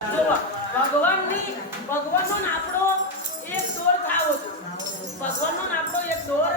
ભગવાનની ભગવાનનો નાપડો એક દોર થાવો હતો. ભગવાનનો નાપડો એક દોર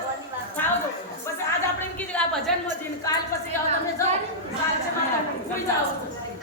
થાવો હતો. પછી આજ આપણે એમ કીધું આ ભજન મજીન કાલ પછી હવે તમે જાઓ કાલ છે મારા કોઈ જાઓ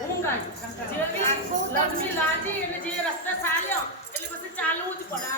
ઊંઘ આવી જેવી લગ્ની લાજી અને જે રસ્તે ચાલ્યો એટલે પછી ચાલવું જ પડે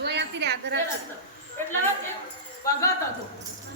જોઈ આપી રે આગળ એટલે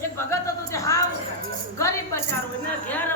એક ભગત હતો તે હાવ ગરીબ બચારો એને ઘેર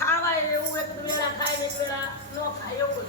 ખાવાય એવું એક વેળા ખાય એક વેળા ન ખાય એવું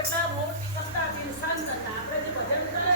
એટલે મોટી સત્તા સંત હતા. આપણે જે ભજન કરે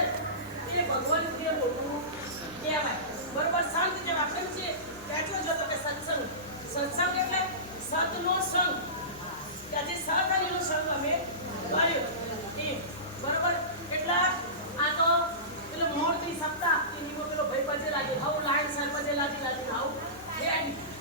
એ ભગવાન કે મોટું કહેવાય બરોબર. સંત જેમ આપણે છે ત્યાં જો કે સત્સંગ સત્સંગ એટલે સતનો સંગ ત્યાંથી સત અને એનો સંગ અમે કર્યો એ બરોબર. એટલે આ તો પેલો મોટી સત્તા એની પેલો ભાઈ પજે લાગે હાઉ લાઈન સર પજે લાગી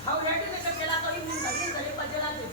હાઉ રેડી ને કે પેલા તો એમ કરીએ પજે લાગે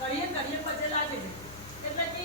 કરીએ પજે લાગે એટલે કે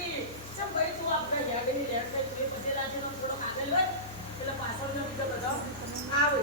ચમ ભાઈ તું આપણે યાદની રેડ કે તું પજે લાગે નો થોડો આગળ હોય એટલે પાછળનો બીજો બધો આવે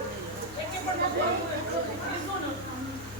એક પણ ભગવાન એટલો કીધો ને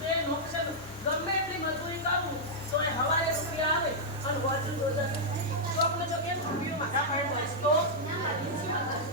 એ નોકશન ગમે એટલી મજૂરી કરું તો એ હવારે રૂપિયા આવે અને વર્જુ રોજા તો આપણે જો કેમ રૂપિયો માથા પાડે વસ્તો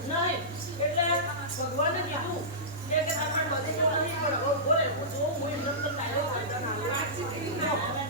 નહીં એટલે ભગવાને કીધું કે તાર બધે કેવું નહીં પણ બોલે હું જો હું એમ તો કાયો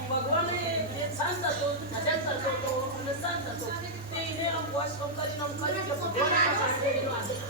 ભગવાને જે સંત હતો ભજન કરતો હતો અને સંત હતો તે એને આમ વોશ કરીને આમ કરી કે ભગવાન પાસે એનો આદેશ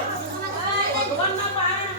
ભગવાનના પાય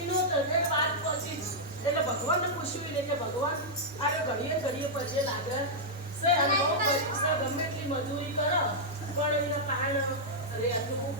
એનો તરફે વાત પહોંચી એટલે ભગવાનને પૂછ્યું કે ભગવાન આ ઘડીએ પછી લાગે સે અનુભવ કરી છે ગમે એટલી મજૂરી કરો પણ એના કારણ રહેતું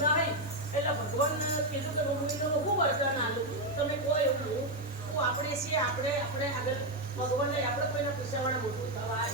નહીં. એટલે ભગવાનને કીધું કે હું એને બહુ વરદાન આલું તમે કોઈ એવું હું આપણે છીએ આપણે આગળ ભગવાનને આપણે કોઈને પૂછાવાળા મોટું થવાય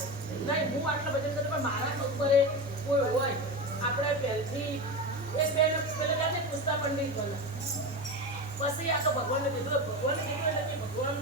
નહીં. હું આટલા ભજન કરું પણ મારા ઉપર કોઈ હોય આપણે પહેલથી એક બેન પેલા જાતે પૂછતા પંડિત બને પછી આ તો ભગવાનને કીધું એટલે કે ભગવાન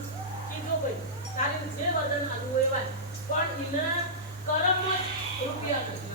કીધું ભાઈ તારે જે વરદાન આલું એવા પણ એના કર્મમાં જ રૂપિયા નથી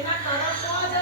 એના કર્મમાં જ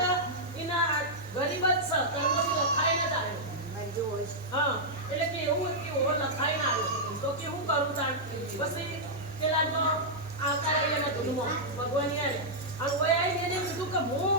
એના ગરીબ જ છે કર્મોથી લખાઈને જ આવ્યો હા એટલે કે એવું કે ઓવો લખાઈને આવ્યો તો કે હું કરું તાણ પછી પેલા તો આવતા એના ધૂનમાં ભગવાન આવ્યા અને કોઈ આવીને એને કીધું કે હું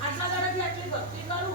આટલા દાડાથી આટલી ભક્તિ કરું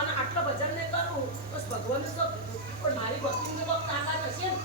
અને આટલા ભજન ને કરું બસ ભગવાનને તો પણ મારી ભક્તિને તો તાકાત હશે ને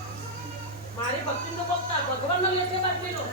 મારી ભક્તિનો ભક્તા ભગવાનનો લેખે બાટલી લો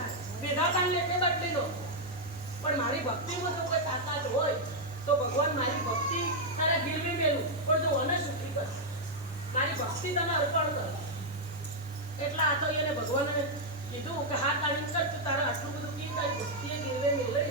વેદાંતાન લેખે બાટલી લો પણ મારી ભક્તિમાં જો કોઈ તાકાત હોય તો ભગવાન મારી ભક્તિ તારા ગીરવી મેલું પણ તું મને સુખી કર મારી ભક્તિ તને અર્પણ કર. એટલે આ તો એને ભગવાને કીધું કે હા તારી કર તું તારા આટલું બધું કી તારી ભક્તિએ ગીરવે મેલે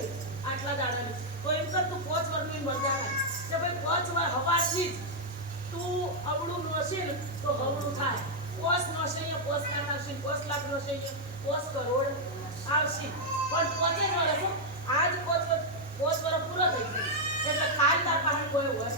આટલા દાડાની તો એમ કર તું 5 વર્ષની મરજા કે ભાઈ 5 વાર હવાથી જ તું અવળું નોશીલ તો હવળું થાય પોસ નોશે 5 લાખ આવશે 5 લાખ નોશે 5 કરોડ આવશે પણ 5 વર્ષ આજ 5 વર્ષ પૂરા થઈ ગઈ એટલે કાલ તાર પાસે કોઈ હોય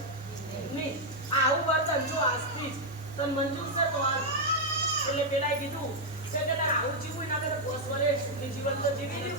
નહીં. આવું વર્તન જો આજથી જ તને મંજૂર છે તો આજ એટલે પેલાએ કીધું કે આવું જીવવું ના કરે 5 વર્ષ સુખી જીવન તો જીવી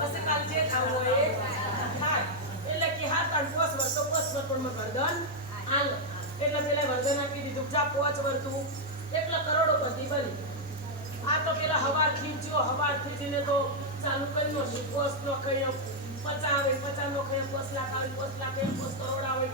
પછી કાલ જે ખાવું હોય એ થાય એટલે કે હા તાર 5 વર્ષ તો 5 વર્ષ પણ વરદાન આલ એટલે પેલા વરદાન આપી દીધું જા 5 વર્ષ તું એટલા કરોડોપતિ બની. આ તો પેલા હવાર ખીંચીને તો ચાલુ કરી નો પોસ નો કયો 50 આવે 50 નો કયો 5 લાખ આવે 5 લાખ 5 કરોડ આવે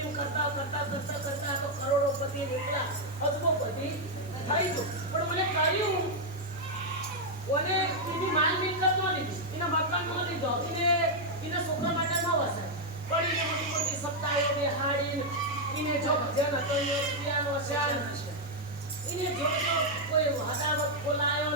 એમ કરતા તો કરોડોપતિ એટલા અદભુતપતિ થઈ ગયો. પણ મને કર્યું ઓને એની માલ મિલકત નો લીધી એના મકાન નો લીધો એને છોકરા માટે ન વસાય પણ એને મોટી સપ્તાહોને હાડી એને જો ભજન હતો એ ક્રિયાનો શાન એને જો કોઈ હદાવત બોલાયો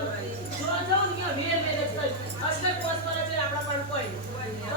જો ને કે વેર મેરેજ કરી અસલે પોસ પર છે આપડા પણ કોઈ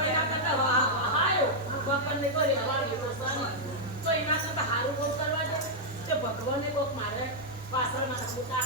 ના કરતા હાયો બકન ને કરી હવાની તો એના કરતા હારું બોલ કરવા દે કે ભગવાને કોક મારે પાછળમાં મોટા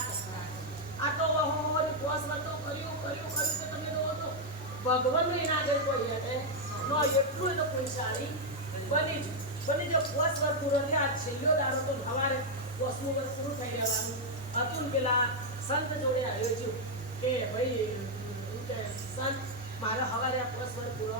આ તો પોસ વર્તો કર્યું તો તમે જોવો તો ભગવાનનું એના આગળ કોઈ હે નો એટલું તો પુણ્યશાળી બની જો પોસ વર પૂરો થયા છેલ્લો દાડો તો સવારે પોસનું વર્ષ પૂરું થઈ જવાનું હતું. પેલા સંત જોડે આવ્યો છું કે ભાઈ સંત મારે સવારે આ પોસ વર પૂરો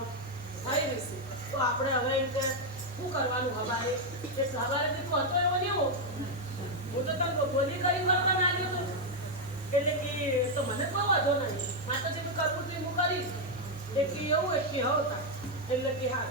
થઈ રહેશે તો આપણે હવે એમ કે શું કરવાનું સવારે સવારે તું હતો એવો લેવો હું તો તમે બોલી કરી વળતા ના આવ્યો તો વાંધો નહીં માતાજી કરવું તો હું કરી એક એવું એક હવતા એટલે કે હા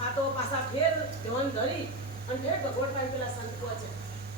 આ તો પાછા ફેર ધ્યાન ધરી અને ફેર ભગવાન પાસે પેલા સંત પહોંચે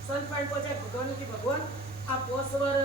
સંત પાસે પહોંચ્યા ભગવાન કે ભગવાન આ પોસવર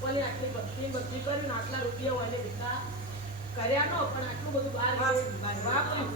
કોને આટલી ભક્તિ કરીને આટલા રૂપિયા વાળે ભેગા કર્યા નો પણ આટલું બધું બહાર વાપર્યું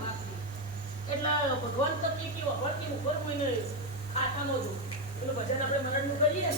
એટલે ભગવાન તો કે વળતી ઉપર કોઈને ખાતામાં જો એનું ભજન આપણે મરણનું કરીએ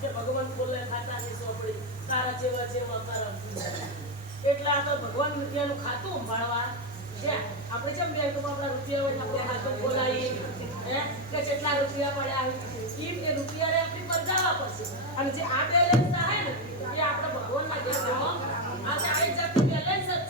કે ભગવાન બોલે ખાતાની સોપડી તારા જેવા જેવા તારા એટલે આ તો ભગવાન રૂપિયાનું ખાતું સંભાળવા છે આપણે જેમ બેંકમાં આપણા રૂપિયા હોય આપણે ખાતું ખોલાવીએ કે જેટલા રૂપિયા પડ્યા એ રૂપિયા આપણી પર જવા પડશે અને જે આ બેલેન્સ થાય ને એ આપણે ભગવાનના ઘેર જવા આ તો એક જાતનું બેલેન્સ જ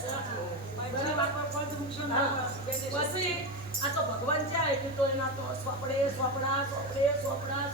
છે પછી આ તો ભગવાન જાય એટલે તો એના તો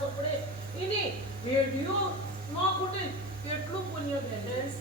સોપડે એની રેડિયો ન ખૂટે કેટલું પુણ્ય બેલેન્સ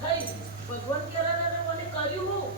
થઈ ભગવાન ક્યારે મને કર્યું હું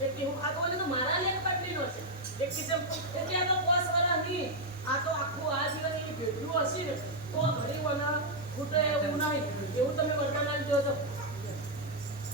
એટલે હું આ તો મારા લેખ પટલીનો છે એક કિસમ એટલે આ તો 5 વર્ષ નહીં આ તો આખું આ જીવન એની ભેડ્યું હશે ને તો ઘણી વના ખૂટે એવું નહીં એવું તમે વર્તમાન જો તો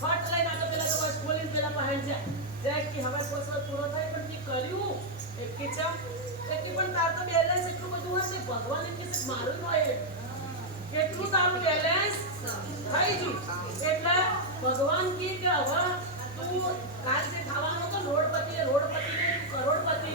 ફટ લઈને આ તો પેલા તો બસ બોલીને પેલા પહેણ જાય કે હવે 5 વર્ષ પૂરો થાય પણ જે કર્યું એક કિસમ એટલે પણ તાર તો બેલેન્સ એટલું બધું હશે ભગવાન એમ કે મારું ન હોય કેટલું તારું બેલેન્સ થઈ ગયું એટલે ભગવાન કે હવે તું કાલ જે ખાવાનો તો રોડપતિ ને કરોડપતિ